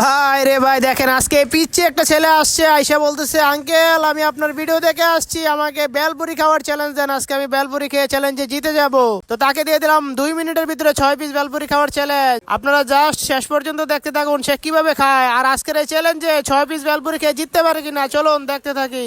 ভাই রে ভাই, দেখেন আজকে পিচ্ছে একটা ছেলে আসছে, আইসা বলতেছে আঙ্কেল আমি আপনার ভিডিও দেখে আসছি, আমাকে বেলপুরি খাওয়ার চ্যালেঞ্জ দেন। আজকে আমি বেলপুরি খেয়ে চ্যালেঞ্জে জিতে যাব। তো তাকে দিয়ে দিলাম 2 মিনিটের ভিতরে 6 পিস বেলপুরি খাওয়ার চ্যালেঞ্জ। আপনারা জাস্ট শেষ পর্যন্ত দেখতে থাকুন সে কিভাবে খায়, আর আজকের এই চ্যালেঞ্জে 6 পিস বেলপুরি খেয়ে জিততে পারে কিনা চলুন দেখতে থাকি।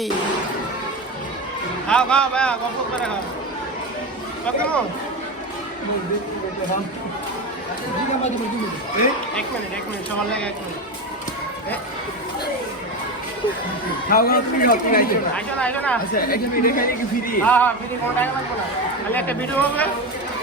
খাও খাও ভাই, গল্প করে খাও। এক মিনিট সবার লাগে 1 মিনিট। খাওয়া তুমি হতে গাইছো না আইসো না আচ্ছা একটা ভিডিও খাইলে কি ফ্রি হ্যাঁ ফ্রি, কোনো টাকা লাগবে না। খালি একটা ভিডিও হবে,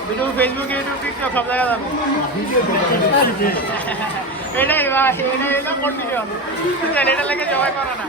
ভিডিও ফেসবুক ইউটিউব টিকটক সব জায়গায় যাবে। এটাই ভাই, এটা কন্টিনিউ এটা লাগে জবাই করো না।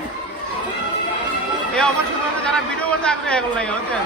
এই অপরচুনিটি যারা ভিডিও করতে আগ্রহী এগুলো লাগে বুঝছেন।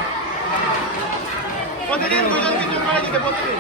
প্রতিদিন 2-3 করে দিতে প্রতিদিন।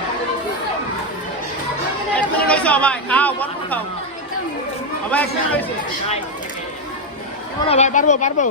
1 মিনিট হয়েছে ভাই, খাও বড় খাও ভাই, 1 মিনিট হয়েছে। কি বলো ভাই, পারবো না পারবো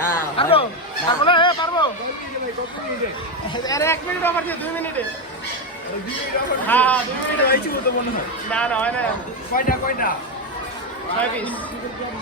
না, পারবো। আরে 1 মিনিট আমার 2 মিনিটে। হ্যাঁ 2 মিনিট হয়েছে তো মনে হয় না হয় না। কয়টা 6 পিস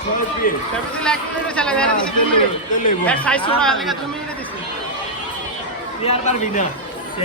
6 পিস 6 পিস 1 মিনিটে চলে যায়। 2 মিনিট এর সাইজ ছোট আছে, 2 মিনিটে দিছি। আর পারবি না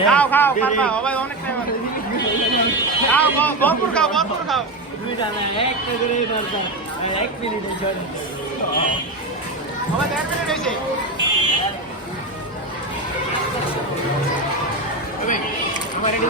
খাও পারবা ভাই, অনেক টাইম আছে। খাও ভরপুর খাও। দুইটা না একটা করে পারবা 1 মিনিটে চলে আমার 1.5 মিনিট হয়েছে। আমার রেডি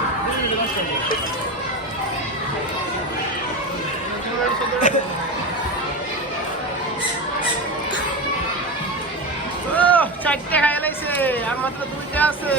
চারটে খাই লাইছে, আর মাত্র 2টা আছে।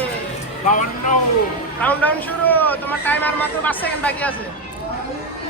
52 কাউন্টডাউন শুরু। তোমার টাইম আর মাত্র 5 সেকেন্ড বাকি আছে।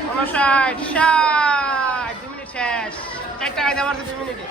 59 60 2 মিনিট শেষ। 4টা খাইতে পারছে 2 মিনিটে।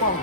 কম